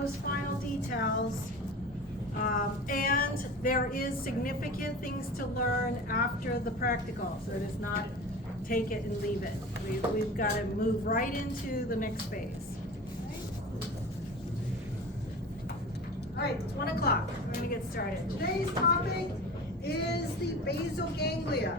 those final details. And there is significant things to learn after the practical, so it is not take it and leave it. We've got to move right into the next phase. All right, it's 1 o'clock. We're going to get started. Today's topic is the basal ganglia.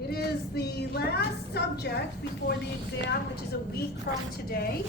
It is the last subject before the exam, which is a week from today.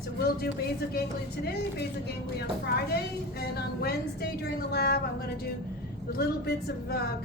So we'll do basal ganglia today, basal ganglia on Friday, and on Wednesday during the lab, I'm going to do the little bits of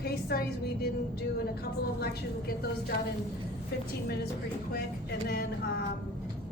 case studies we didn't do in a couple of lectures. We'll get those done in 15 minutes pretty quick, and then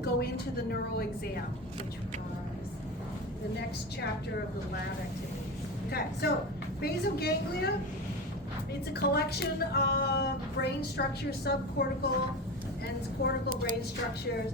go into the neuro exam, which was the next chapter of the lab activities. Okay, so basal ganglia, it's a collection of brain structures, subcortical and cortical brain structures.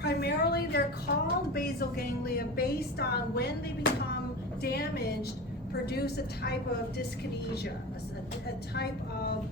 Primarily, they're called basal ganglia based on when they become damaged, produce a type of dyskinesia, a type of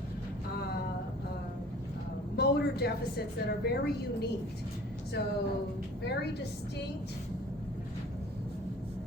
motor deficits that are very unique. So very distinct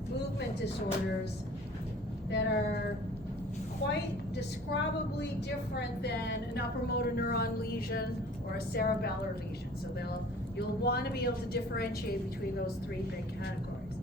movement disorders that are quite describably different than an upper motor neuron lesion or a cerebellar lesion. So you'll want to be able to differentiate between those three big categories.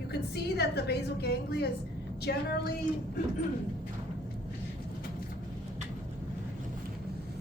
You can see that the basal ganglia is generally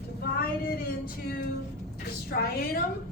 divided into the striatum,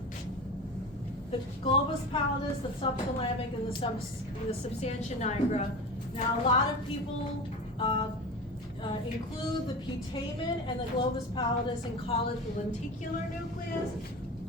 the globus pallidus, the subthalamic, and the substantia nigra. Now, a lot of people include the putamen and the globus pallidus and call it the lenticular nucleus,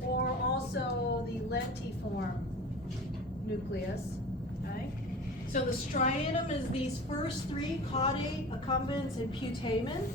or also the lentiform nucleus. Okay? So the striatum is these first three, caudate, accumbens, and putamen,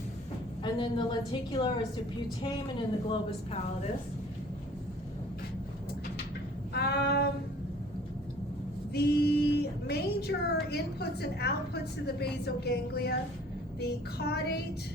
and then the lenticular is the putamen and the globus pallidus. The major inputs and outputs to the basal ganglia, the caudate,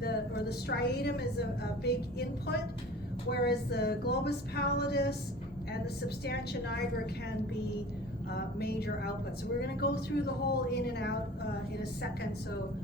the striatum is a big input, whereas the globus pallidus and the substantia nigra can be major outputs. So we're going to go through the whole in and out in a second, so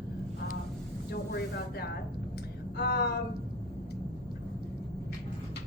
don't worry about that.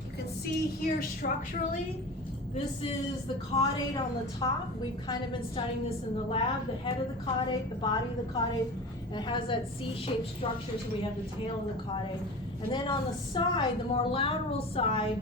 You can see here structurally, this is the caudate on the top. We've kind of been studying this in the lab, the head of the caudate, the body of the caudate, and it has that C-shaped structure, so we have the tail of the caudate. And then on the side, the more lateral side,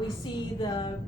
we see the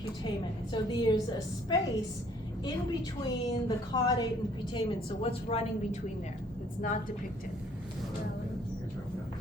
putamen. So there's a space in between the caudate and putamen. So what's running between there? It's not depicted.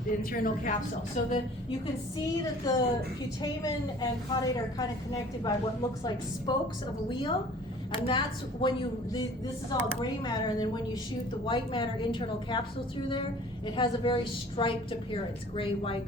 The internal capsule. So you can see that the putamen and caudate are kind of connected by what looks like spokes of a wheel, and that's when this is all gray matter, and then when you shoot the white matter internal capsule through there, it has a very striped appearance, gray, white,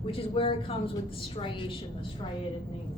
which is where it comes with the striation, the striated name.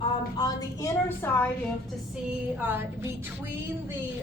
On the inner side, you have to see between the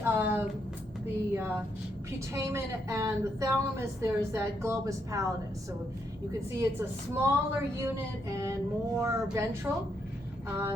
putamen and the thalamus, there's that globus pallidus. So you can see it's a smaller unit and more ventral,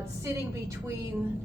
sitting between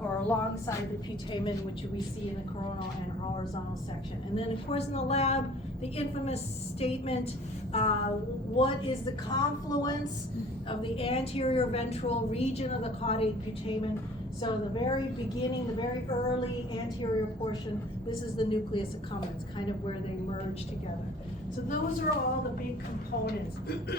or alongside the putamen, which we see in the coronal and horizontal section. And then, of course, in the lab, the infamous statement, what is the confluence of the anterior ventral region of the caudate putamen? So the very beginning, the very early anterior portion, this is the nucleus accumbens, kind of where they merge together. So those are all the big components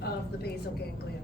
of the basal ganglia.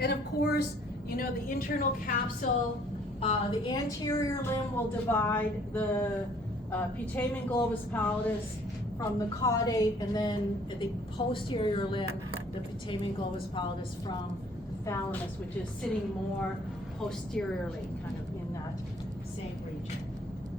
And of course, you know, the internal capsule, the anterior limb will divide the putamen globus pallidus from the caudate, and then the posterior limb, the putamen globus pallidus from the thalamus, which is sitting more posteriorly, kind of in that same region.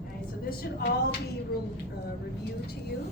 Okay, so this should all be reviewed to you.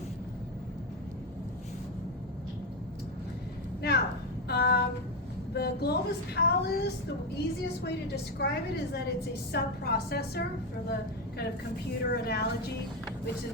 Now, the globus pallidus, the easiest way to describe it is that it's a subprocessor, for the kind of computer analogy, which is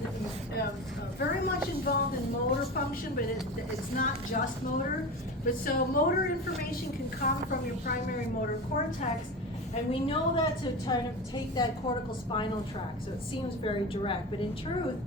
very much involved in motor function, but it's not just motor. But so motor information can come from your primary motor cortex, And we know that to kind of take that cortical spinal tract, so it seems very direct, but in truth,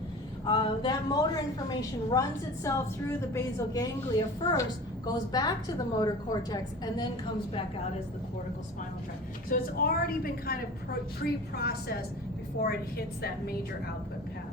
that motor information runs itself through the basal ganglia first, goes back to the motor cortex, and then comes back out as the cortical spinal tract. So it's already been kind of pre-processed before it hits that major output path.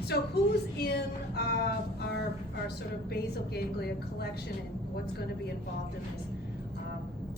So who's in our sort of basal ganglia collection and what's going to be involved in this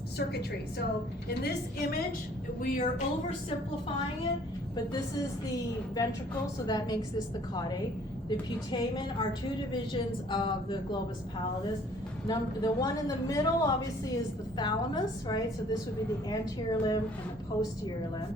circuitry? So in this image, we are oversimplifying it, but this is the ventricle, so that makes this the caudate. The putamen are two divisions of the globus pallidus. The one in the middle, obviously, is the thalamus, right? So this would be the anterior limb and the posterior limb.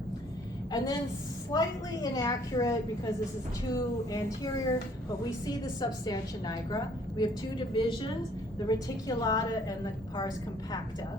And then slightly inaccurate because this is too anterior, but we see the substantia nigra. We have two divisions, the reticulata and the pars compacta.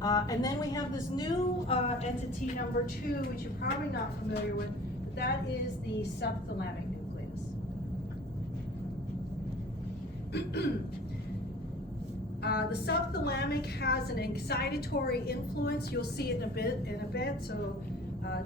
And then we have this new entity number 2, which you're probably not familiar with, but that is the subthalamic nucleus. The subthalamic has an excitatory influence. You'll see it in a bit, so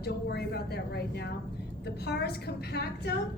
don't worry about that right now. The pars compacta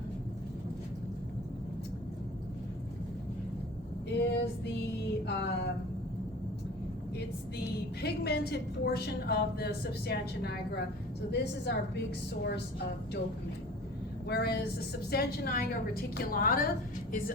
is it's the pigmented portion of the substantia nigra. So this is our big source of dopamine. Whereas the substantia nigra reticulata is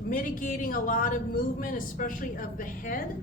mitigating a lot of movement, especially of the head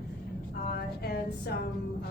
and some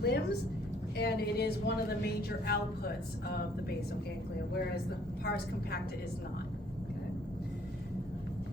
limbs, and it is one of the major outputs of the basal ganglia, whereas the pars compacta is not. Okay.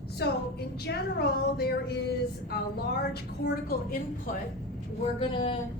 So in general, there is a large cortical input. We're gonna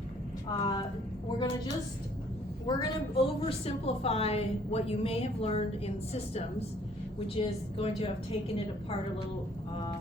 oversimplify what you may have learned in systems, which is going to have taken it apart a little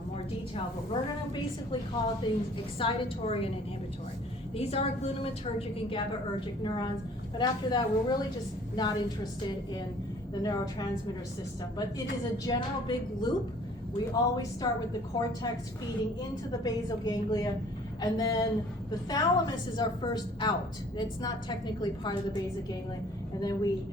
more detail, but we're gonna basically call things excitatory and inhibitory. These are glutamatergic and GABAergic neurons, but after that, we're really just not interested in the neurotransmitter system. But it is a general big loop. We always start with the cortex feeding into the basal ganglia, and then the thalamus is our first out. It's not technically part of the basal ganglia, and then we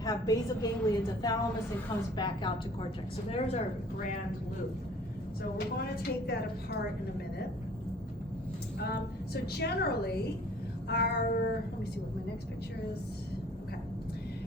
have basal ganglia into thalamus and comes back out to cortex. So there's our grand loop. So we're going to take that apart in a minute. So generally, let me see what my next picture is. Okay.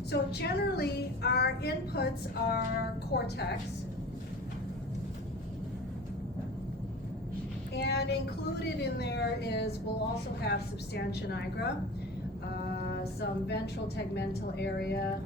So generally, our inputs are cortex. And included in there is, we'll also have substantia nigra, some ventral tegmental area,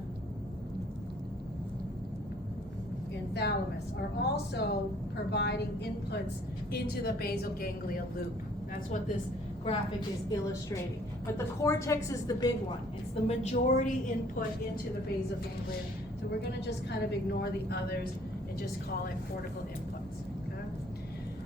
and thalamus are also providing inputs into the basal ganglia loop. That's what this graphic is illustrating. But the cortex is the big one. It's the majority input into the basal ganglia. So we're gonna just kind of ignore the others and just call it cortical inputs, okay?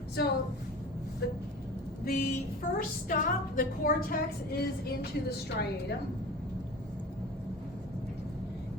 So the first stop, the cortex, is into the striatum.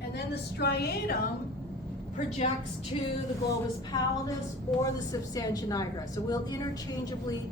And then the striatum projects to the globus pallidus or the substantia nigra. So we'll interchangeably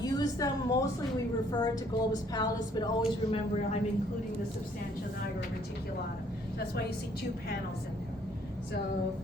use them. Mostly we refer to globus pallidus, but always remember I'm including the substantia nigra reticulata. That's why you see two panels in there. So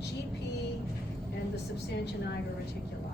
GP and the substantia nigra reticulata.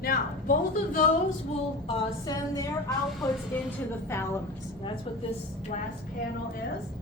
Now, both of those will send their outputs into the thalamus. That's what this last panel is.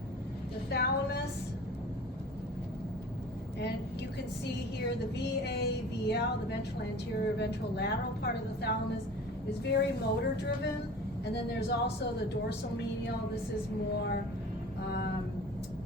The thalamus, and you can see here the VA, VL, the ventral anterior, ventral lateral part of the thalamus is very motor driven. And then there's also the dorsal medial. This is more,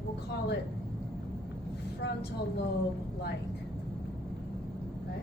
we'll call it frontal lobe-like. Okay?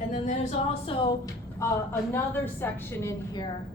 And then there's also another section in here,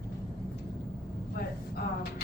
but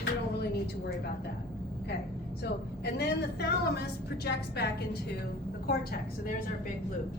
we don't really need to worry about that. Okay, so, and then the thalamus projects back into the cortex, so there's our big loop.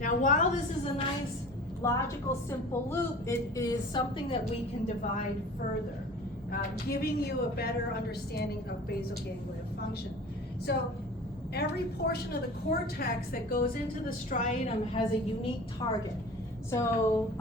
Now, while this is a nice, logical, simple loop, it is something that we can divide further, giving you a better understanding of basal ganglia function. So, every portion of the cortex that goes into the striatum has a unique target. So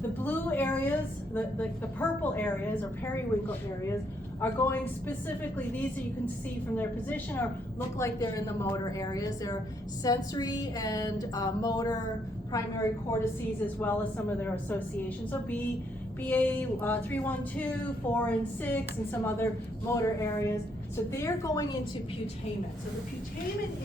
the blue areas, the purple areas or periwinkle areas are going specifically, these that you can see from their position or look like they're in the motor areas. They're sensory and motor primary cortices as well as some of their associations. So BA 312, 4 and 6 and some other motor areas. So they're going into putamen. So the putamen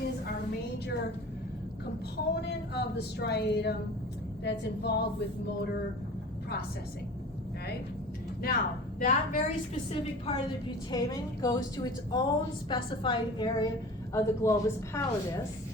is our major component of the striatum that's involved with motor processing, okay? Now, that very specific part of the putamen goes to its own specified area of the globus pallidus,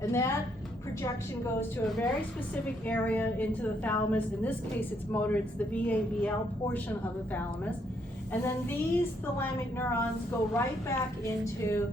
and that projection goes to a very specific area into the thalamus. In this case, it's motor, it's the VAVL portion of the thalamus. And then these thalamic neurons go right back into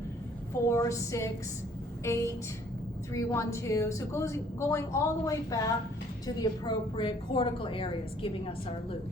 4, 6, 8, 3, 1, 2. So it goes going all the way back to the appropriate cortical areas, giving us our loop.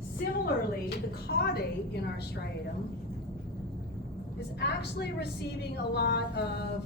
Similarly, the caudate in our striatum is actually receiving a lot of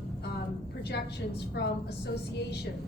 projections from association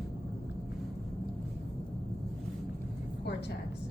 cortex.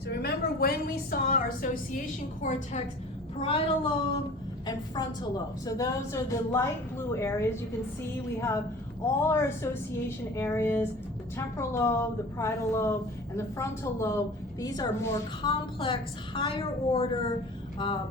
So remember when we saw our association cortex, parietal lobe and frontal lobe. So those are the light blue areas. You can see we have all our association areas, the temporal lobe, the parietal lobe, and the frontal lobe. These are more complex, higher order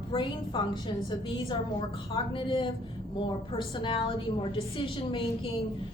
brain functions. So these are more cognitive, more personality, more decision making,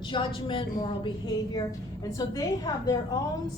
judgment, moral behavior. And so they have their own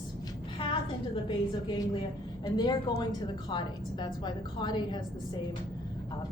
path into the basal ganglia, and they're going to the caudate. So that's why the caudate has the same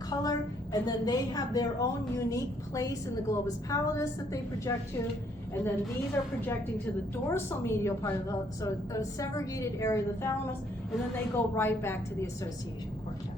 color. And then they have their own unique place in the globus pallidus that they project to. And then these are projecting to the dorsal medial part of the, so a segregated area of the thalamus, and then they go right back to the association cortex.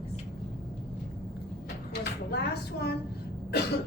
Of course, the last one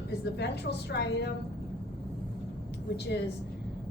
is the ventral striatum, which is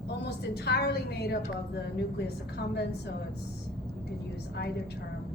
almost entirely made up of the nucleus accumbens, so it's, you can use either term.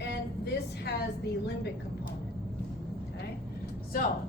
And this has the limbic component, okay? So,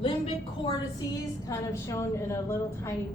limbic cortices, kind of shown in a little tiny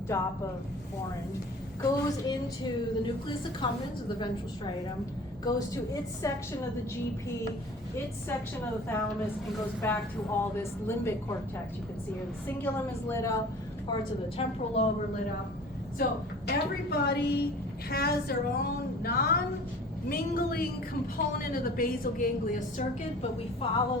dot of orange, goes into the nucleus accumbens of the ventral striatum, goes to its section of the GP, its section of the thalamus, and goes back to all this limbic cortex. You can see here the cingulum is lit up, parts of the temporal lobe are lit up. So everybody has their own non-mingling component of the basal ganglia circuit, but we follow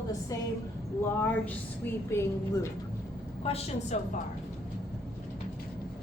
the same large sweeping loop. Questions so far?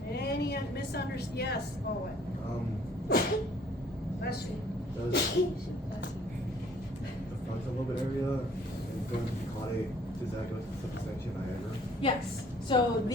Any misunderstanding? Yes, Owen. Bless you. Does the frontal lobe area and going to the caudate, does that go to the subsection Niagara? Yes. So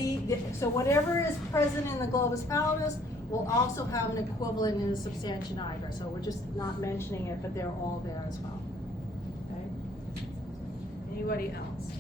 so whatever is present in the globus pallidus will also have an equivalent in the substantia nigra. So we're just not mentioning it, but they're all there as well. Okay. Anybody else?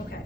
Okay.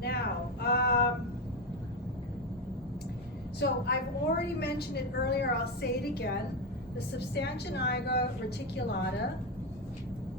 Now, so I've already mentioned it earlier, I'll say it again. The substantia nigra reticulata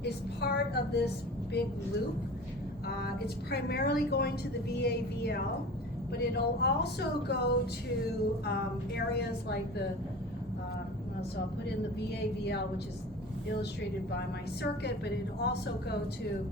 is part of this big loop. It's primarily going to the VAVL, but it'll also go to areas like the, so I'll put in the VAVL, which is illustrated by my circuit, but it'll also go to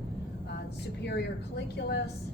superior colliculus,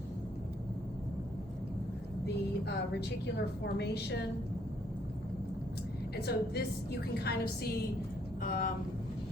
the reticular formation. And so this, you can kind of see,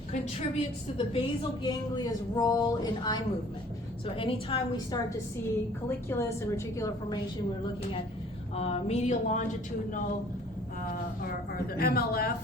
contributes to the basal ganglia's role in eye movement. So anytime we start to see colliculus and reticular formation, we're looking at medial longitudinal, or the MLF,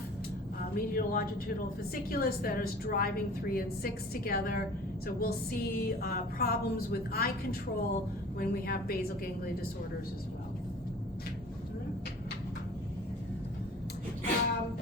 medial longitudinal fasciculus that is driving 3 and 6 together. So we'll see problems with eye control when we have basal ganglia disorders as well.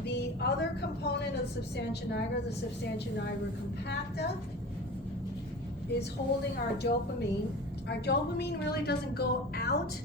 The other component of the substantia nigra, the substantia nigra compacta, is holding our dopamine. Our dopamine really doesn't go out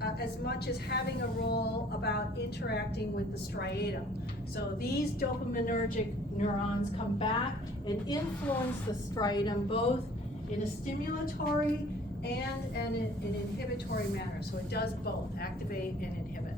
as much as having a role about interacting with the striatum. So these dopaminergic neurons come back and influence the striatum both in a stimulatory and an inhibitory manner. So it does both, activate and inhibit.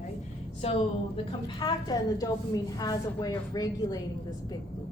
Okay? So the compacta and the dopamine has a way of regulating this big loop.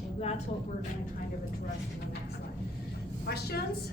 So that's what we're going to kind of address in the next slide. Questions?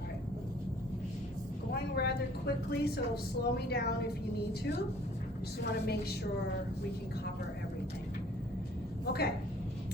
All right. Going rather quickly, so slow me down if you need to. Just want to make sure we can cover everything. Okay.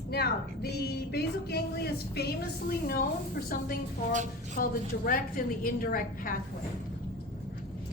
Now, the basal ganglia is famously known for something called the direct and the indirect pathway.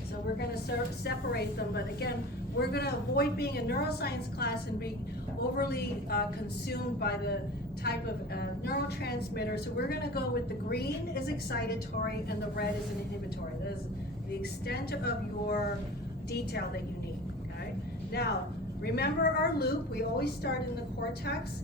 So we're going to separate them, but again, we're going to avoid being a neuroscience class and being overly consumed by the type of neurotransmitter. So we're going to go with the green is excitatory and the red is an inhibitory. That is the extent of your detail that you need. Okay. Now, remember our loop. We always start in the cortex.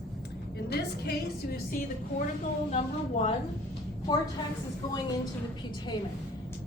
In this case, you see the cortical number 1. Cortex is going into the putamen.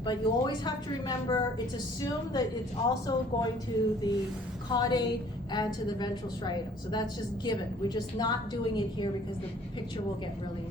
But you always have to remember, it's assumed that it's also going to the caudate and to the ventral striatum. So that's just given. We're just not doing it here because the picture will get really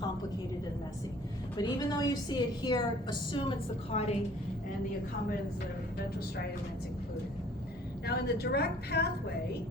complicated and messy. But even though you see it here, assume it's the caudate and the accumbens, the ventral striatum that's included. Now in the direct pathway,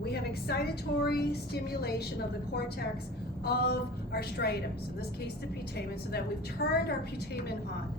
we have excitatory stimulation of the cortex of our striatum. So in this case, the putamen, so that we've turned our putamen on.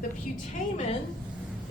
The putamen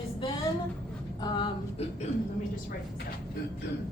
is then, let me just write this down.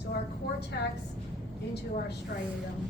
So our cortex into our striatum.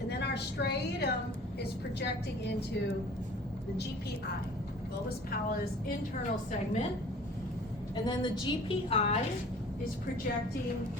And then our striatum is projecting into the GPI, globus pallidus internal segment. And then the GPI is projecting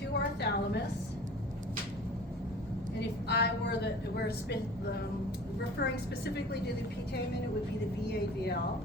to our thalamus. And if I were referring specifically to the putamen, it would be the VAVL.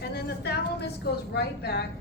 And then the thalamus goes right back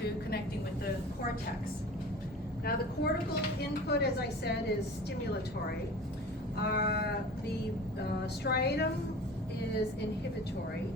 to connecting with the cortex. Now the cortical input, as I said, is stimulatory. The striatum is inhibitory.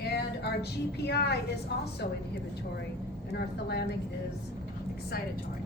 And our GPI is also inhibitory, and our thalamic is excitatory.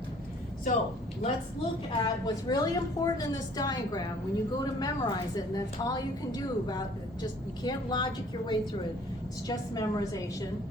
So let's look at what's really important in this diagram when you go to memorize it, and that's all you can do about it. Just, you can't logic your way through it. It's just memorization,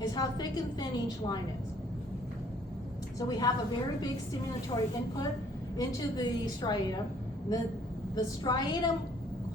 is how thick and thin each line is. So we have a very big stimulatory input into the striatum. The striatum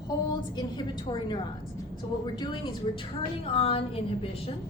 holds inhibitory neurons. So what we're doing is we're turning on inhibition.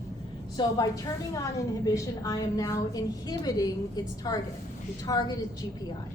So by turning on inhibition, I am now inhibiting its target. The target is GPI.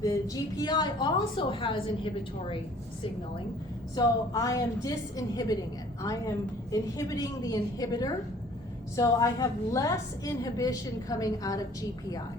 The GPI also has inhibitory signaling, so I am disinhibiting it. I am inhibiting the inhibitor, so I have less inhibition coming out of GPI.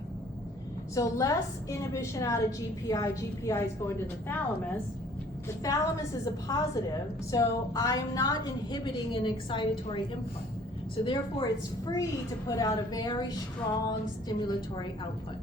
So less inhibition out of GPI, GPI is going to the thalamus. The thalamus is a positive, so I'm not inhibiting an excitatory input. So therefore, it's free to put out a very strong stimulatory output.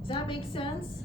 Does that make sense?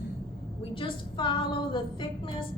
We just follow the thickness.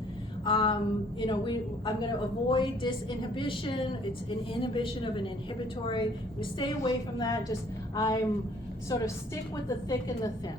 I'm going to avoid disinhibition. It's an inhibition of an inhibitory. We stay away from that. I'm sort of stick with the thick and the thin.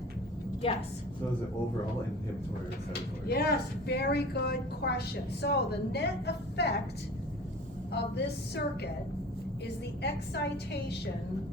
Yes? So is it overall inhibitory or excitatory? Yes, very good question. So the net effect of this circuit is the excitation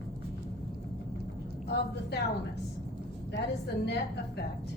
of the thalamus. That is the net effect.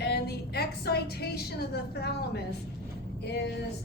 And the excitation of the thalamus is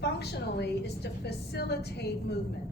functionally to facilitate movement.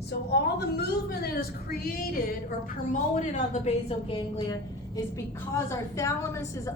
So all the movement that is created or promoted on the basal ganglia is because our thalamus is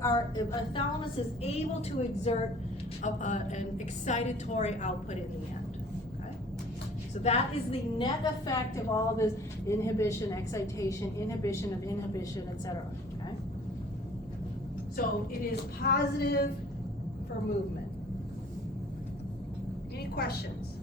able to exert an excitatory output in the end. Okay? So that is the net effect of all of this inhibition, excitation, inhibition of inhibition, etc. Okay? So it is positive for movement. Any questions?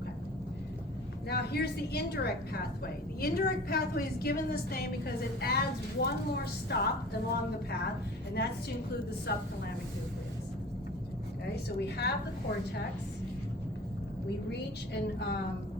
Okay. Now here's the indirect pathway. The indirect pathway is given this name because it adds one more stop along the path, and that's to include the subthalamic nucleus. Okay, so we have the cortex. We reach and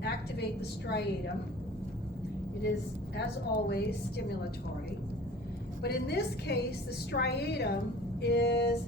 activate the striatum. It is, as always, stimulatory. But in this case, the striatum is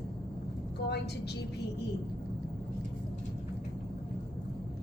going to GPE,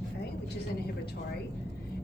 okay, which is inhibitory.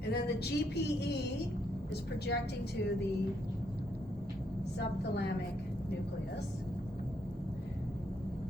And then the GPE is projecting to the subthalamic nucleus,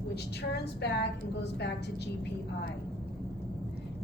which turns back and goes back to GPI.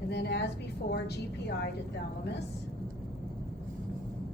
And then as before, GPI to thalamus,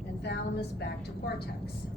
and thalamus back to cortex.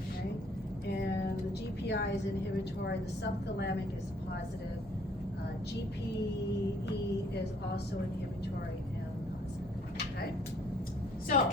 Okay? And the GPI is inhibitory, the subthalamic is positive, GPE is also inhibitory and positive. Okay? So,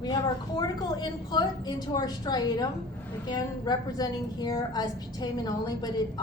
we have our cortical input into our striatum, again representing here as putamen only, but it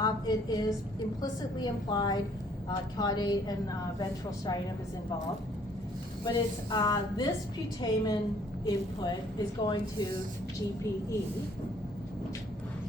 is implicitly implied caudate and ventral striatum is involved. But it's this putamen input is going to GPE.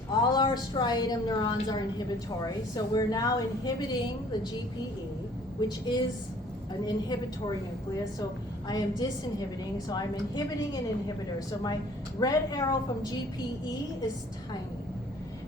All our striatum neurons are inhibitory, so we're now inhibiting the GPE, which is an inhibitory nucleus, so I am disinhibiting, so I'm inhibiting an inhibitor. So my red arrow from GPE is tiny,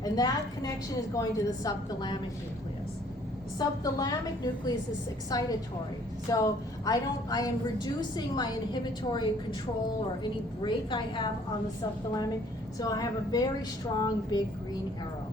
and that connection is going to the subthalamic nucleus. The subthalamic nucleus is excitatory, so I am reducing my inhibitory control or any brake I have on the subthalamic, so I have a very strong big green arrow.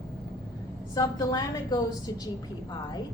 Subthalamic goes to GPI,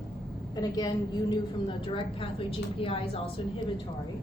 and again, you knew from the direct pathway GPI is also inhibitory.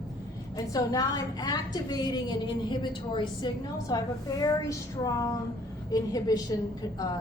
And so now I'm activating an inhibitory signal, so I have a very strong inhibition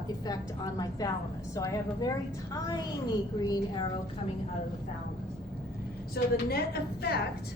effect on my thalamus. So I have a very tiny green arrow coming out of the thalamus. So the net effect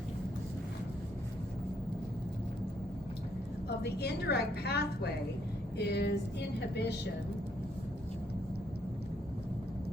of the indirect pathway is inhibition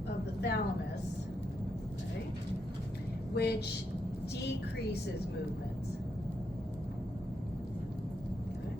of the thalamus, okay, which decreases movements. Okay.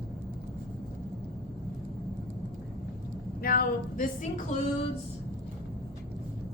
Now, this includes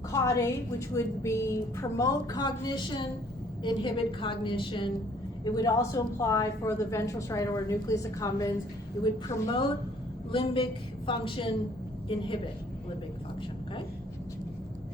caudate, which would be promote cognition, inhibit cognition. It would also imply for the ventral striatum or nucleus accumbens, it would promote limbic function, inhibit limbic function, okay?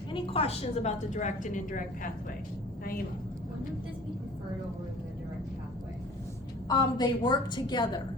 Any questions about the direct and indirect pathway? Naima? Wouldn't this be preferred over the direct pathway? They work together.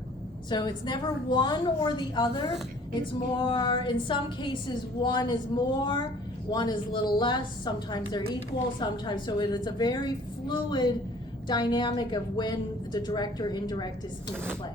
So it's never one or the other. It's more, in some cases, one is more, one is a little less, sometimes they're equal, sometimes, so it's a very fluid dynamic of when the direct or indirect is in play,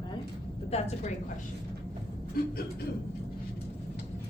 okay? But that's a great question.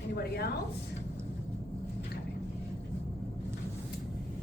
Anybody else? Okay.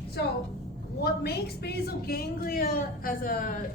So, what makes basal ganglia as a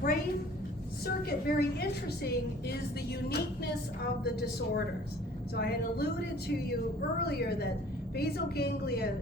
brain circuit very interesting is the uniqueness of the disorders. So I had alluded to you earlier that basal ganglia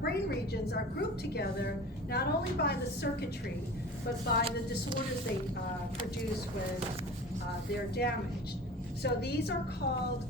brain regions are grouped together not only by the circuitry, but by the disorders they produce when they're damaged. So these are called,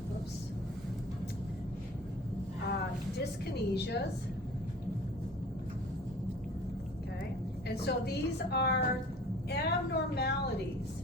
dyskinesias. Okay, and so these are abnormalities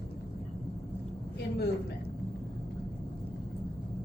in movement.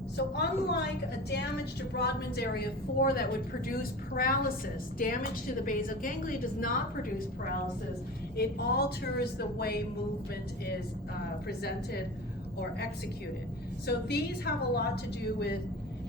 So unlike a damage to Brodmann's area 4 that would produce paralysis, damage to the basal ganglia does not produce paralysis. It alters the way movement is presented or executed. So these have a lot to do with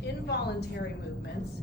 involuntary movements,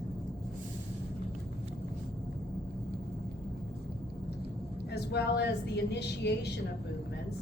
as well as the initiation of movements,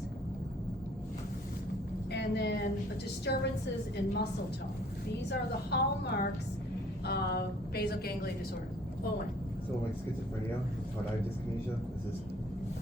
and then disturbances in muscle tone. These are the hallmarks of basal ganglia disorder. Owen. So like schizophrenia, tardive dyskinesia, is this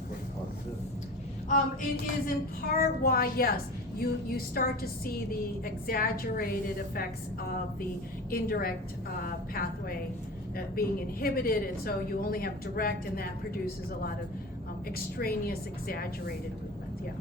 what causes it? It is in part why, yes, you start to see the exaggerated effects of the indirect pathway being inhibited, and so you only have direct, and that produces a lot of extraneous, exaggerated movement. Yeah.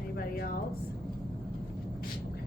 Anybody else? Okay.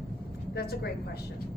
That's a great question.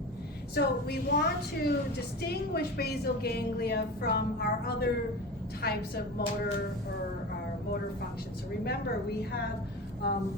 So we want to distinguish basal ganglia from our other types of motor or motor function. So remember, we have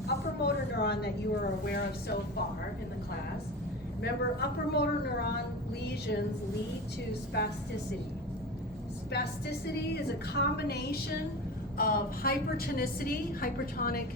upper motor neuron that you are aware of so far in the class. Remember, upper motor neuron lesions lead to spasticity. Spasticity is a combination of hypertonicity, hypertonic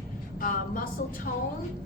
muscle tone,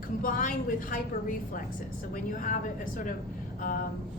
combined with hyperreflexes. So when you have a sort of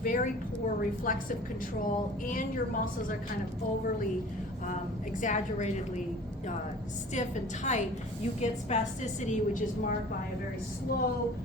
very poor reflexive control and your muscles are kind of overly, exaggerately stiff and tight, you get spasticity, which is marked by a very slow,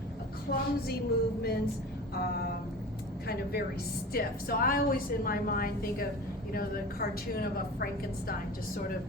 clumsy movements, kind of very stiff. So I always, in my mind, think of, the cartoon of a Frankenstein, just sort of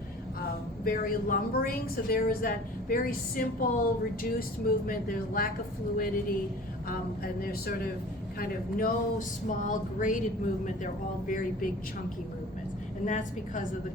very lumbering. So there is that very simple, reduced movement. There's lack of fluidity, and there's sort of kind of no small graded movement. They're all very big, chunky movements. And that's because of the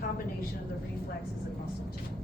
combination of the reflexes and muscle tone.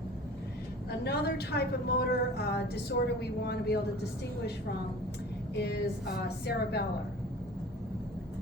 Another type of motor disorder we want to be able to distinguish from is cerebellar.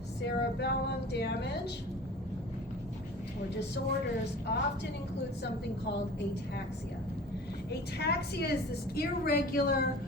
Cerebellum damage or disorders often include something called ataxia. Ataxia is this irregular,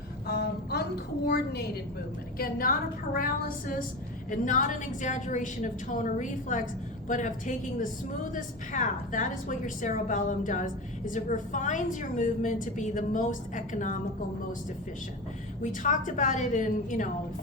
uncoordinated movement. Again, not a paralysis and not an exaggeration of tone or reflex, but of taking the smoothest path. That is what your cerebellum does, is it refines your movement to be the most economical, most efficient. We talked about it in,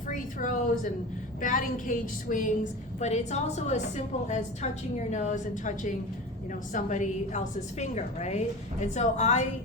free throws and batting cage swings, but it's also as simple as touching your nose and touching, somebody else's finger, right? And so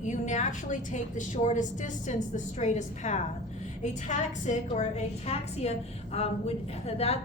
you naturally take the shortest distance, the straightest path. Ataxic or ataxia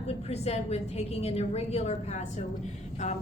would present with taking an irregular path, so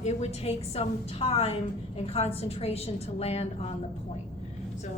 it would take some time and concentration to land on the point. So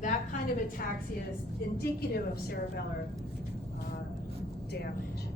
that kind of ataxia is indicative of cerebellar damage.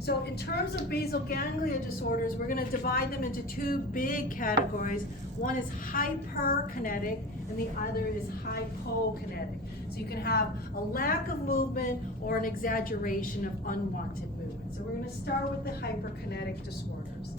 So in terms of basal ganglia disorders, we're going to divide them into two big categories. One is hyperkinetic and the other is hypokinetic. So you can have a lack of movement or an exaggeration of unwanted movement. So we're going to start with the hyperkinetic disorders.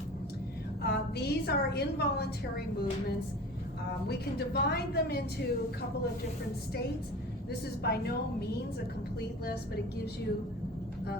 These are involuntary movements. We can divide them into a couple of different states. This is by no means a complete list, but it gives you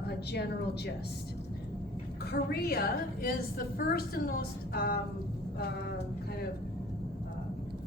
a general gist. Chorea is the first and most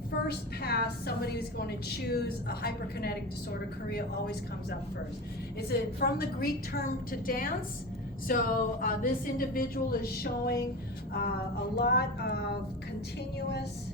first pass. Somebody who's going to choose a hyperkinetic disorder, chorea always comes up first. It's from the Greek term to dance. So this individual is showing a lot of continuous,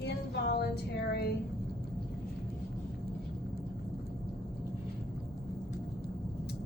involuntary,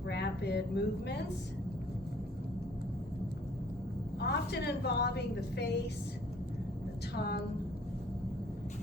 rapid movements, often involving the face, the tongue,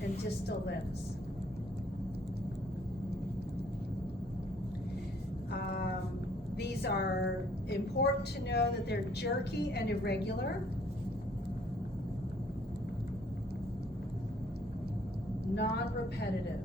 and distal limbs. These are important to know that they're jerky and irregular, non-repetitive.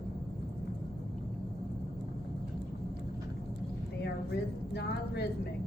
They are non-rhythmic.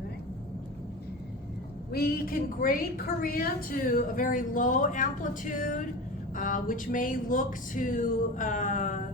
Okay. We can grade chorea to a very low amplitude, which may look to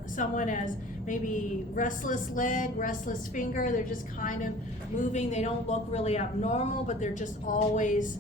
someone as maybe restless leg, restless finger. They're just kind of moving. They don't look really abnormal, but they're just always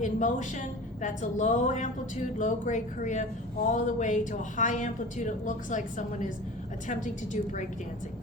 in motion. That's a low amplitude, low grade chorea, all the way to a high amplitude. It looks like someone is attempting to do breakdancing.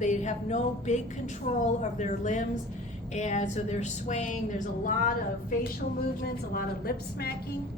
They have no big control of their limbs, and so they're swaying. There's a lot of facial movements, a lot of lip smacking,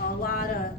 a lot of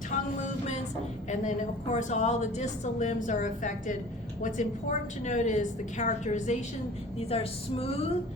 tongue movements, and then of course all the distal limbs are affected. What's important to note is the characterization. These are smooth.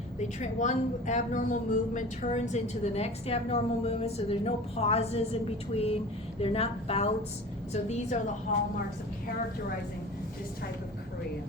One abnormal movement turns into the next abnormal movement, so there's no pauses in between. They're not bouts. So these are the hallmarks of characterizing this type of chorea.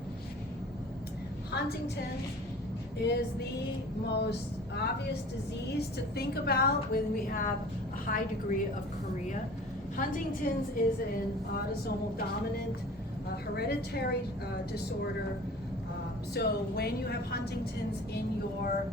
Huntington's is the most obvious disease to think about when we have a high degree of chorea. Huntington's is an autosomal dominant hereditary disorder. So when you have Huntington's in your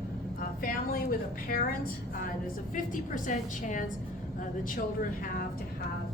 family with a parent, there's a 50% chance the children have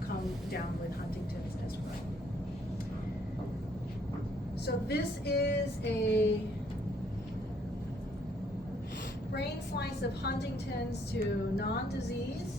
come down with Huntington's as well. So this is a brain slice of Huntington's to non-disease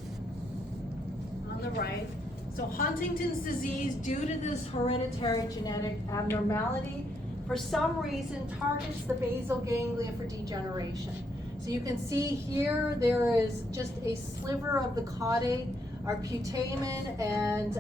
on the right. So Huntington's disease, due to this hereditary genetic abnormality, for some reason targets the basal ganglia for degeneration. So you can see here there is just a sliver of the caudate. Our putamen and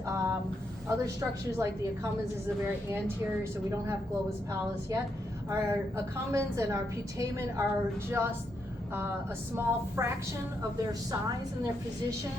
other structures like the accumbens is a very anterior, so we don't have globus pallidus yet. Our accumbens and our putamen are just a small fraction of their size and their position.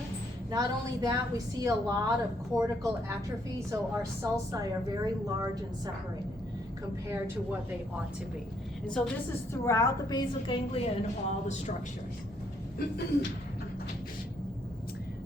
Not only that, we see a lot of cortical atrophy, so our sulci are very large and separated compared to what they ought to be. And so this is throughout the basal ganglia and all the structures.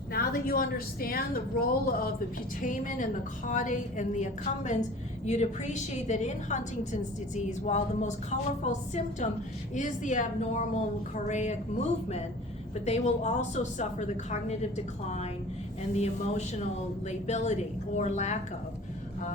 Now that you understand the role of the putamen and the caudate and the accumbens, you'd appreciate that in Huntington's disease, while the most colorful symptom is the abnormal choreic movement, but they will also suffer the cognitive decline and the emotional lability or lack of.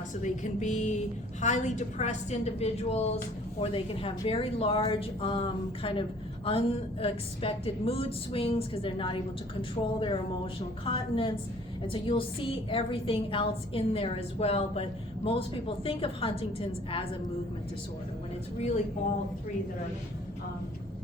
So they can be highly depressed individuals, or they can have very large kind of unexpected mood swings because they're not able to control their emotional continence. And so you'll see everything else in there as well, but most people think of Huntington's as a movement disorder when it's really all three that are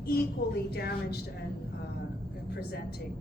equally damaged and presenting.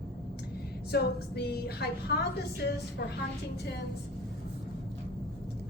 So the hypothesis for Huntington's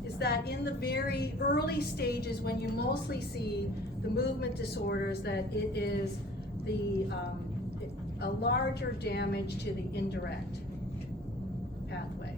is that in the very early stages, when you mostly see the movement disorders, that it is a larger damage to the indirect pathway.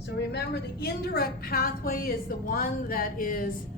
So remember, the indirect pathway is the one that is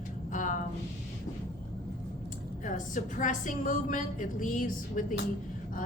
suppressing movement. It leaves with the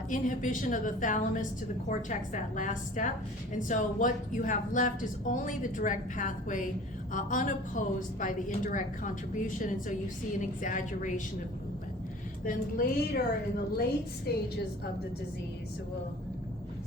inhibition of the thalamus to the cortex, that last step. And so what you have left is only the direct pathway, unopposed by the indirect contribution, and so you see an exaggeration of movement. Then later, in the late stages of the disease, so we'll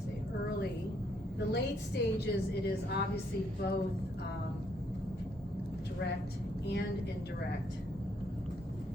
say early, the late stages, it is obviously both direct and indirect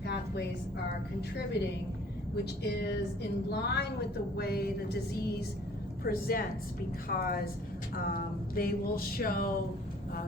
pathways are contributing, which is in line with the way the disease presents, because they will show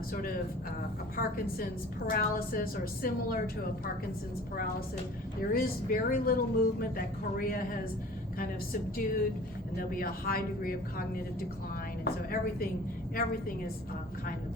sort of a Parkinson's paralysis or similar to a Parkinson's paralysis. There is very little movement that chorea has kind of subdued, and there'll be a high degree of cognitive decline, and so everything is kind of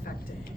affected.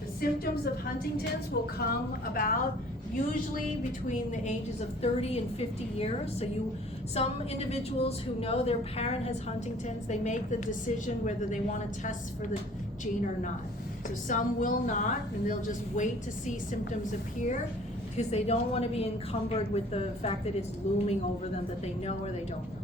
The symptoms of Huntington's will come about usually between the ages of 30 and 50 years. So some individuals who know their parent has Huntington's, they make the decision whether they want to test for the gene or not. So some will not, and they'll just wait to see symptoms appear because they don't want to be encumbered with the fact that it's looming over them that they know or they don't know.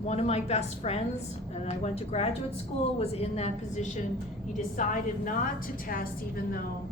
One of my best friends, and I went to graduate school, was in that position. He decided not to test even though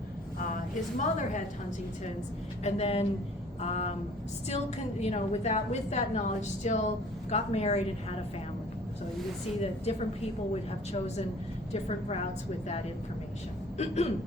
his mother had Huntington's, and then with that knowledge, still got married and had a family. So you can see that different people would have chosen different routes with that information.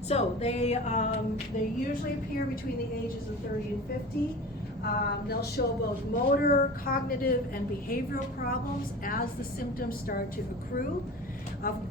So they usually appear between the ages of 30 and 50. They'll show both motor, cognitive, and behavioral problems as the symptoms start to accrue.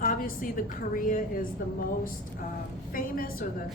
Obviously, the chorea is the most famous or the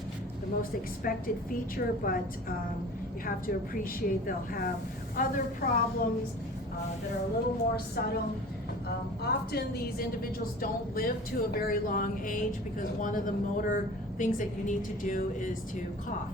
most expected feature, but you have to appreciate they'll have other problems that are a little more subtle. Often these individuals don't live to a very long age because one of the motor things that you need to do is to cough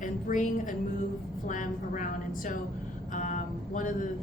and bring and move phlegm around. And so One of the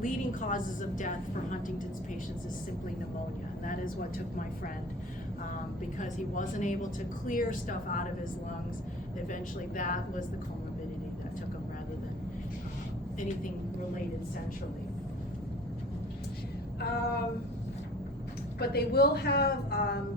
leading causes of death for Huntington's patients is simply pneumonia, and that is what took my friend. Because he wasn't able to clear stuff out of his lungs, eventually that was the comorbidity that took him rather than anything related centrally. But they will have,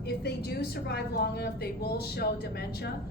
if they do survive long enough, they will show dementia.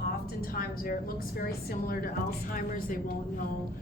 Oftentimes it looks very similar to Alzheimer's. They won't know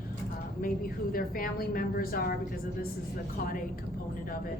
maybe who their family members are because of this is the caudate component of it.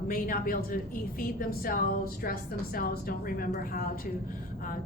May not be able to feed themselves, dress themselves, don't remember how to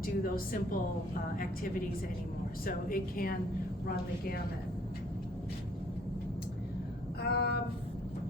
do those simple activities anymore. So it can run the gamut.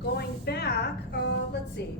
Going back, let's see,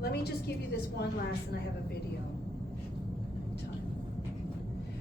let me just give you this one last, and I have a video.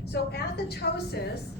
So athetosis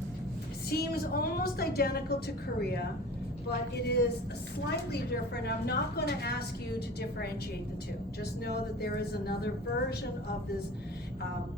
seems almost identical to chorea, but it is slightly different. I'm not going to ask you to differentiate the two. Just know that there is another version of this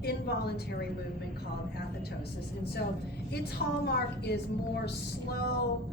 involuntary movement called athetosis. And so its hallmark is more slow,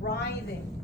writhing,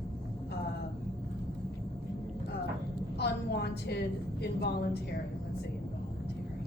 unwanted, involuntary, let's say involuntary.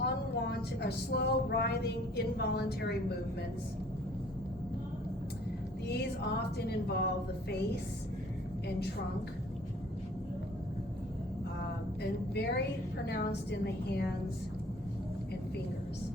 Unwanted, or slow, writhing, involuntary movements. These often involve the face and trunk, and very pronounced in the hands and fingers.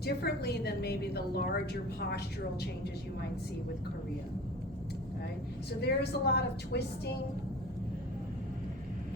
Differently than maybe the larger postural changes you might see with chorea. Okay? So there's a lot of twisting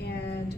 and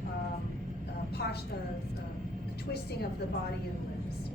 twisting of the body and limbs.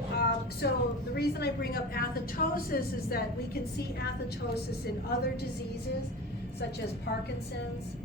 Okay? So the reason I bring up athetosis is that we can see athetosis in other diseases, such as Parkinson's.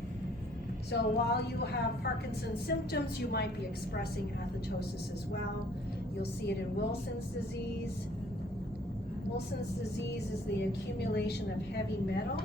So while you have Parkinson's symptoms, you might be expressing athetosis as well. You'll see it in Wilson's disease. Wilson's disease is the accumulation of heavy metal.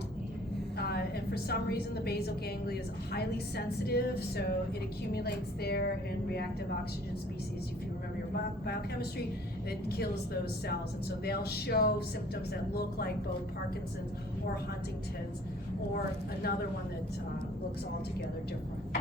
And for some reason, the basal ganglia is highly sensitive, so it accumulates there in reactive oxygen species. If you remember your biochemistry, it kills those cells. And so they'll show symptoms that look like both Parkinson's or Huntington's, or another one that looks altogether different.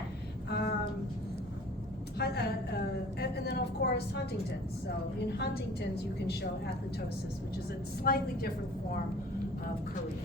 And then of course Huntington's. So in Huntington's you can show athetosis, which is a slightly different form of chorea.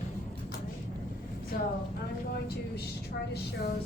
So I'm going to try to show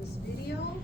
this video.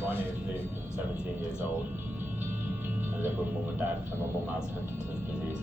My name is Luke, I'm 17 years old. I live with mum and dad, and my mum has Huntington's disease.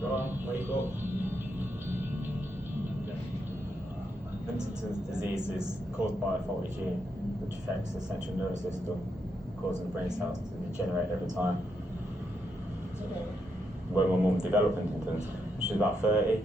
Go on, wake up. Huntington's disease is caused by a faulty gene, which affects the central nervous system, causing brain cells to degenerate over time. When my mum developed Huntington's, she was about 30.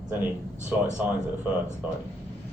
There's only slight signs at first, like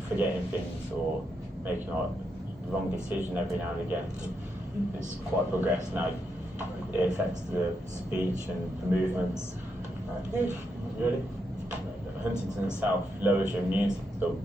forgetting things or making like the wrong decision every now and again. It's quite progressed now. It affects the speech and the movements. Really? Huntington itself lowers your immune system.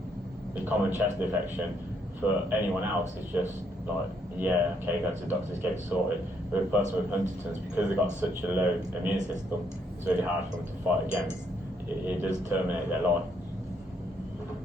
The common chest infection for anyone else is just like, yeah, okay, go to the doctor's, get it sorted. But a person with Huntington's, because they've got such a low immune system, it's really hard for them to fight against. It does terminate their life.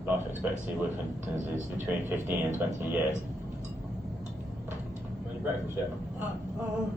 Life expectancy with Huntington's is between 15 and 20 years. Any breakfast yet? No?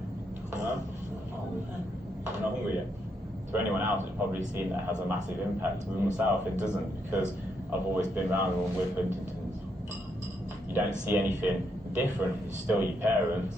You're not hungry yet? To anyone else, it's probably seen that it has a massive impact. With myself, it doesn't, because I've always been around them with Huntington's. You don't see anything different, it's still your parents.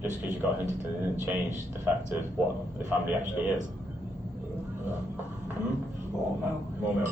Just because you've got Huntington doesn't change the fact of what the family actually is. More milk. More milk.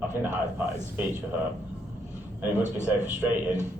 I think the hardest part is speech for her. And it must be so frustrating.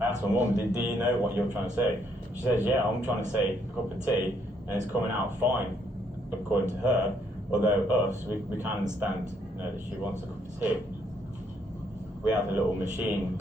I asked my mum, do you know what you're trying to say? She says, yeah, I'm trying to say a cup of tea, and it's coming out fine, according to her. Although us, we can understand, you know, that she wants a cup of tea. We have a little machine.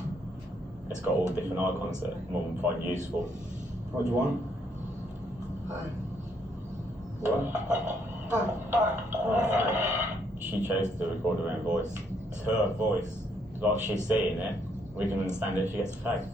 It's got all different icons that mum find useful. What do you want? She chose to record her own voice. It's her voice. Like she's saying it, we can understand it, she gets a fag.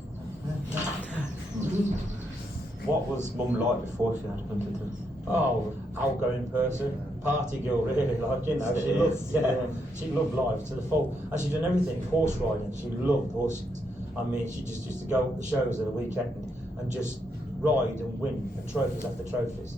What was Mum like before she had Huntington's? Oh, outgoing person, party girl, really. Like, you know, she loved, she loved life to the full, and she'd done everything. Horse riding, she loved horses. I mean, she just used to go at the shows at the weekend and just ride and win and trophies after trophies.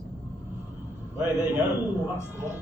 Wait, there you go. Ooh, that's the one.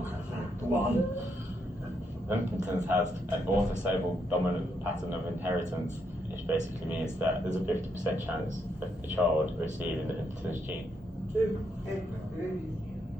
Okay, come on. Huntington's has an autosomal dominant pattern of inheritance, which basically means that there's a 50% chance of the child receiving the Huntington's gene.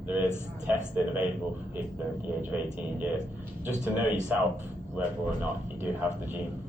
There is testing available for people over the age of 18 years, just to know yourself whether or not you do have the gene.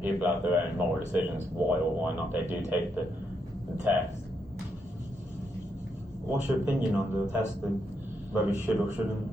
People have their own moral decisions, why or why not they do take the test. What's your opinion on the test and whether you should or shouldn't?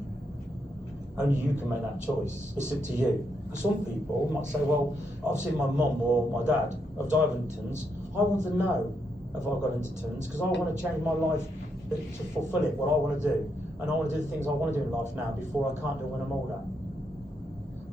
Only you can make that choice. It's up to you. Some people might say, well, I've seen my mum or my dad have died of Huntington's. I want to know if I've got Huntington's because I want to change my life to fulfill it, what I want to do. And I want to do the things I want to do in life now before I can't do when I'm older.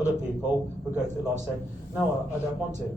Other people would go through life saying, no, I don't want to.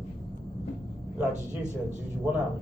How did you feel? Did you want to?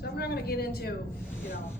So I'm not gonna get into,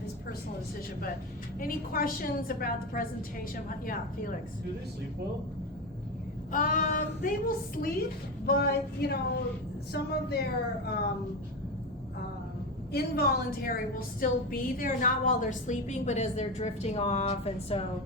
his personal decision, but any questions about the presentation? Yeah, Felix? Do they sleep well? They will sleep, but, some of their, involuntary will still be there, not while they're sleeping, but as they're drifting off, and so,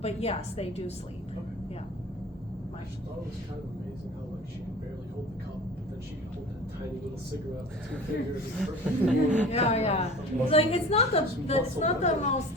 but yes, they do sleep, Okay. yeah. Mike? I thought it was kind of amazing how she could barely hold the cup, but then she could hold that tiny little cigarette with 2 fingers. It's perfect. Yeah. It's like, it's not the most,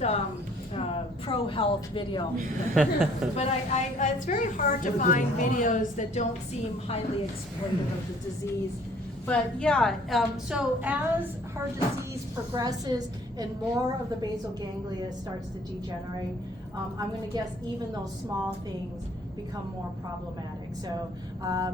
pro-health video. But it's very hard to find videos that don't seem highly exploitative of the disease. But yeah, so as her disease progresses and more of the basal ganglia starts to degenerate, I'm gonna guess even those small things become more problematic. So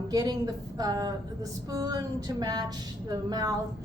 getting the spoon to match the mouth,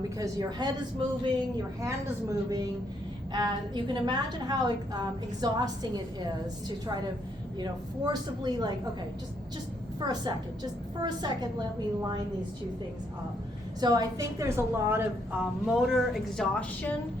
because your head is moving, your hand is moving, and you can imagine how exhausting it is to try to, forcibly, like, okay, just for a second, let me line these 2 things up. So I think there's a lot of motor exhaustion,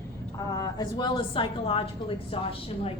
as well as psychological exhaustion. Like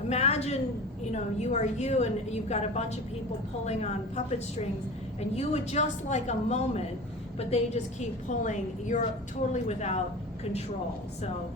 imagine, you are you and you've got a bunch of people pulling on puppet strings, and you would just like a moment, but they just keep pulling, you're totally without control. So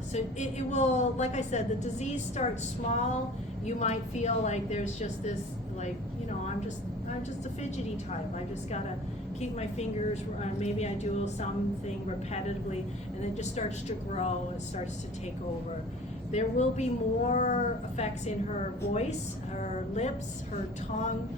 so it will, like I said, the disease starts small. You might feel like there's just this, like, I'm just a fidgety type. I just gotta keep my fingers, maybe I do something repetitively, and it just starts to grow and starts to take over. There will be more effects in her voice, her lips, her tongue.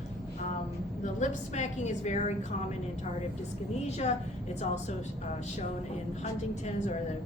The lip smacking is very common in tardive dyskinesia. It's also shown in Huntington's, or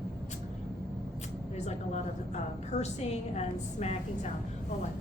there's like a lot of pursing and smacking sound. Oh, what?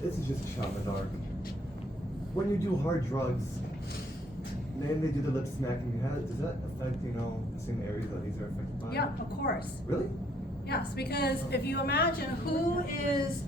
This is just a shot in the dark. When you do hard drugs, and they do the lip smacking, does that affect, the same areas that these are affected by? Yeah, of course. Really? Yes, because if you imagine who is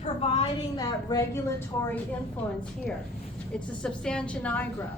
providing that regulatory influence here, it's the substantia nigra,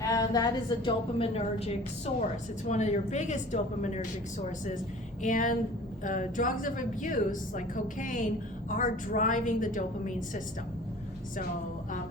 and that is a dopaminergic source. It's one of your biggest dopaminergic sources, and drugs of abuse like cocaine are driving the dopamine system. So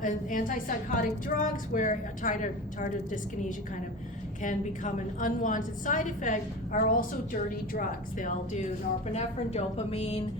and antipsychotic drugs, where tardive dyskinesia kind of can become an unwanted side effect, are also dirty drugs. They'll do norepinephrine, dopamine,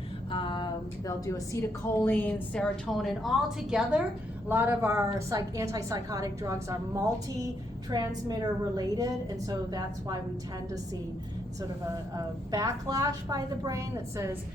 they'll do acetylcholine, serotonin, all together. A lot of our antipsychotic drugs are multi-transmitter related, and so that's why we tend to see sort of a backlash by the brain that says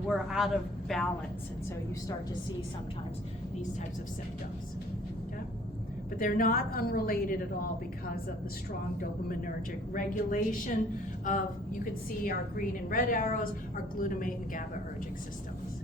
we're out of balance, and so you start to see sometimes these types of symptoms. Okay? But they're not unrelated at all because of the strong dopaminergic regulation of, you can see our green and red arrows, our glutamate and GABAergic systems.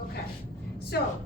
Okay, So,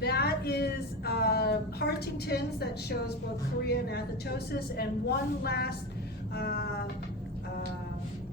that is Huntington's, that shows both chorea and athetosis, and one last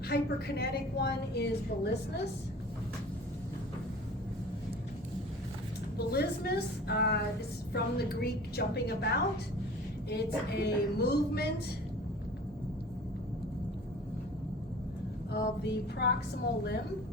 hyperkinetic one is Basal. Basal is from the Greek jumping about. It's a movement of the proximal limb.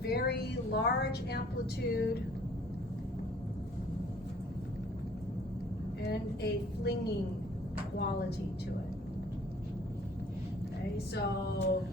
Very large amplitude and a flinging quality to it. Okay, so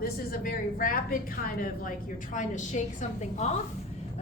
this is a very rapid kind of, like you're trying to shake something off.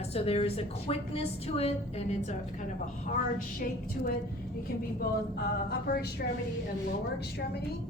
So there is a quickness to it, and it's a kind of a hard shake to it. It can be both upper extremity and lower extremity.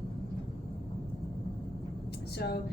So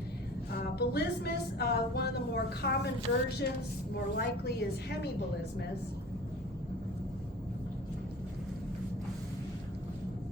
Balismus, one of the more common versions, more likely, is hemibalismus,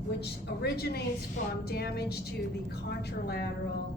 which originates from damage to the contralateral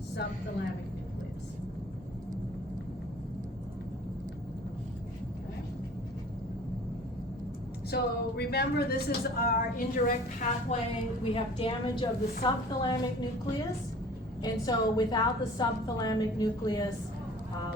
subthalamic nucleus. Okay. So remember, this is our indirect pathway. We have damage of the subthalamic nucleus, and so without the subthalamic nucleus,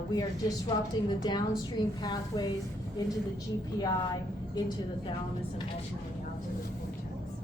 we are disrupting the downstream pathways into the GPI, into the thalamus, and ultimately out to the cortex.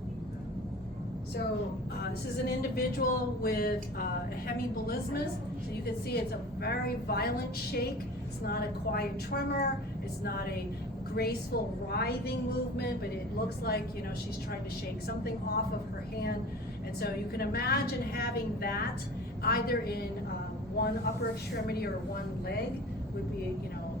So this is an individual with a hemibalismus. So you can see it's a very violent shake. It's not a quiet tremor. It's not a graceful writhing movement, but it looks like, you know, she's trying to shake something off of her hand. And so you can imagine having that either in one upper extremity or one leg would be, you know,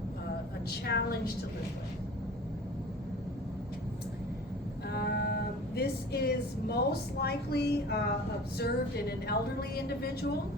a challenge to live with. This is most likely observed in an elderly individual,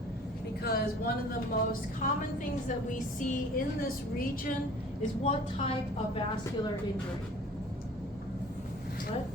because one of the most common things that we see in this region is what type of vascular injury? What?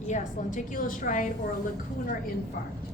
Yes, lenticular striate or a lacunar infarct.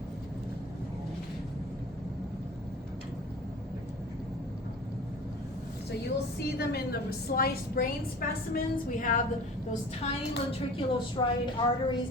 So you will see them in the sliced brain specimens. We have those tiny ventriculostriate arteries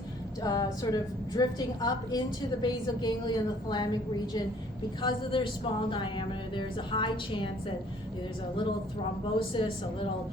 sort of drifting up into the basal ganglia and the thalamic region. Because of their small diameter, there's a high chance that there's a little thrombosis, a little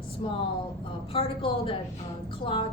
small particle that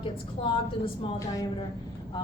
gets clogged in the small diameter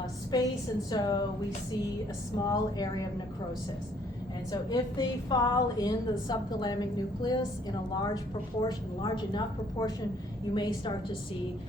space, and so we see a small area of necrosis. And so if they fall in the subthalamic nucleus in a large proportion, large enough proportion, you may start to see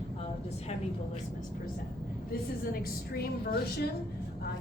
this hemibalismus present. This is an extreme version.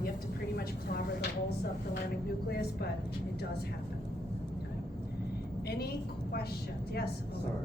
You have to pretty much cover the whole subthalamic nucleus, but it does happen. Okay. Any questions? Yes? Sorry.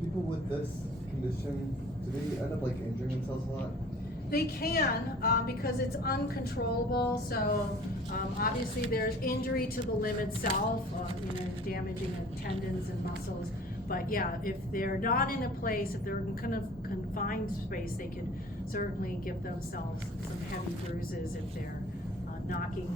People with this condition, do they end up like injuring themselves a lot? They can, because it's uncontrollable. So obviously there's injury to the limb itself, damaging of tendons and muscles. But yeah, if they're not in a place, if they're in kind of confined space, they can certainly give themselves some heavy bruises if they're knocking,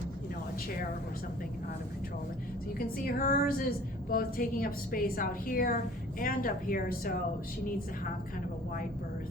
a chair or something out of control. So you can see hers is both taking up space out here and up here, so she needs to have kind of a wide berth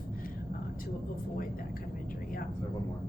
to avoid that kind of injury. Yeah. Sorry, one more.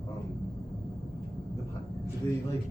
Do they like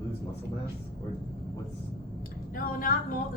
lose muscle mass, or what's? No,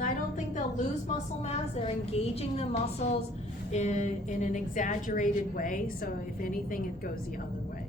I don't think they'll lose muscle mass. They're engaging the muscles in an exaggerated way. So if anything, it goes the other way.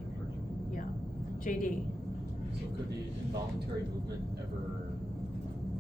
Yeah. JD. So could the involuntary movement ever,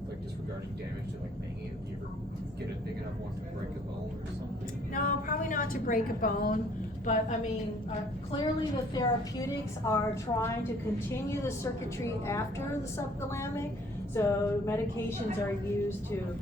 like disregarding damage to like banging it, you ever get it big enough once to break a bone or something? No, probably not to break a bone, but I mean, clearly the therapeutics are trying to continue the circuitry after the subthalamic. So medications are used to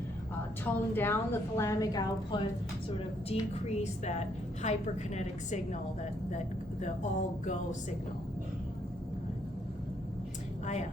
tone down the thalamic output, sort of decrease that hyperkinetic signal, that the all-go signal. Aya.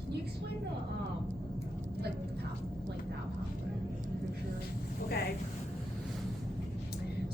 Can you explain the that pathway? Okay.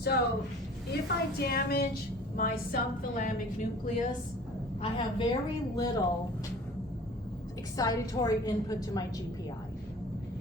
So if I damage my subthalamic nucleus, I have very little excitatory input to my GPI.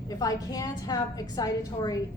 If I can't have excitatory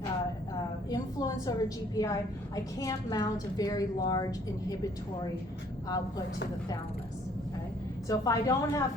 influence over GPI, I can't mount a very large inhibitory output to the thalamus, okay? So if I don't have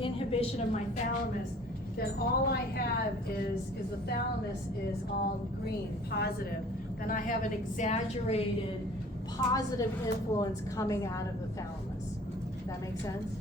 inhibition of my thalamus, then all I have is the thalamus is all green, positive. Then I have an exaggerated positive influence coming out of the thalamus. Does that make sense?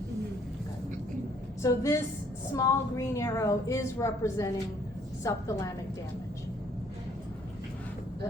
Okay. So this small green arrow is representing subthalamic damage.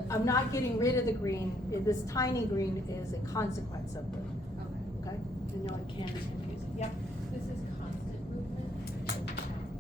I'm not getting rid of the green. This tiny green is a consequence of it. Okay? I know it can be confusing. Yep. This is constant movement.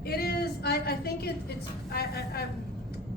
It is. I think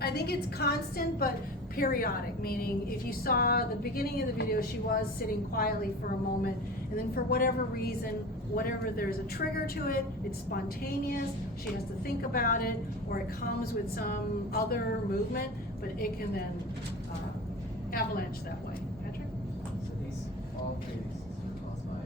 I think it's constant, but periodic. Meaning, if you saw the beginning of the video, she was sitting quietly for a moment, and then for whatever reason, whatever there's a trigger to it, it's spontaneous. She has to think about it, or it comes with some other movement, but it can then avalanche that way. Patrick? So these, all three of these are caused by,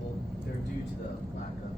well, they're due to the lack of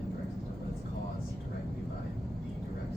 indirect input, but it's caused directly by the direct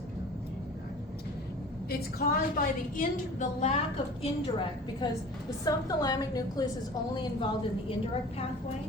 deactivation. It's caused by the lack of indirect, because the subthalamic nucleus is only involved in the indirect pathway.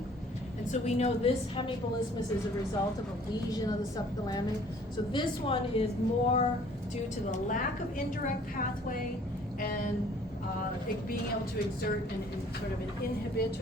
And so we know this hemiballismus is a result of a lesion of the subthalamic. So this one is more due to the lack of indirect pathway and it being able to exert sort of an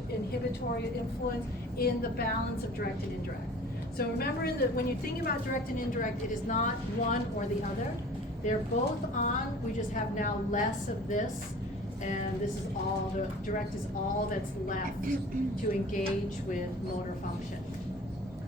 inhibitory influence in the balance of direct and indirect. So remember, when you think about direct and indirect, it is not one or the other. They're both on, we just have now less of this, and this is all, the direct is all that's left to engage with motor function.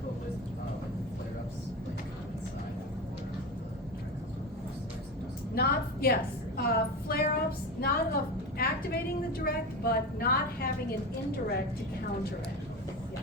But with flare-ups, like inside of the Not, yes, flare-ups, not of activating the direct, but not having an indirect to counter it. Yeah.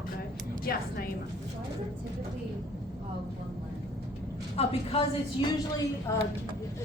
Okay. Yes, Naima. Why is it typically one leg? Because it's usually,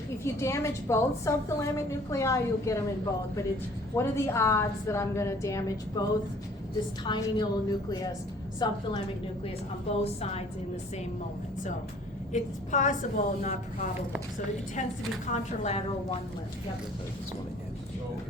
if you damage both subthalamic nuclei, you'll get them in both. But it's, what are the odds that I'm going to damage both this tiny little nucleus, subthalamic nucleus, on both sides in the same moment? So it's possible, not probable. So it tends to be contralateral one limb. Yep. So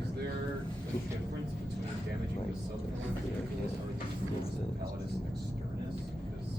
is there a difference between damaging the subthalamic nucleus or the globus pallidus externus? Because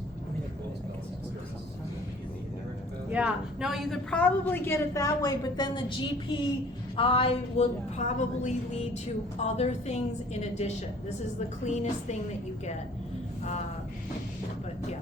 globus pallidus externus is only in the indirect pathway. Yeah, no, you could probably get it that way, but then the GPI will probably lead to other things in addition. This is the cleanest thing that you get. But yeah.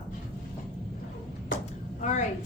All right.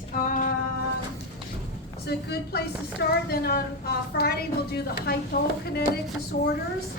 It's a good place to start. Then on Friday, we'll do the hypokinetic disorders.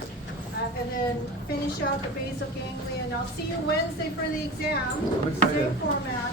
And then finish out the basal ganglia. And I'll see you Wednesday for the exam. I'm excited. Same format.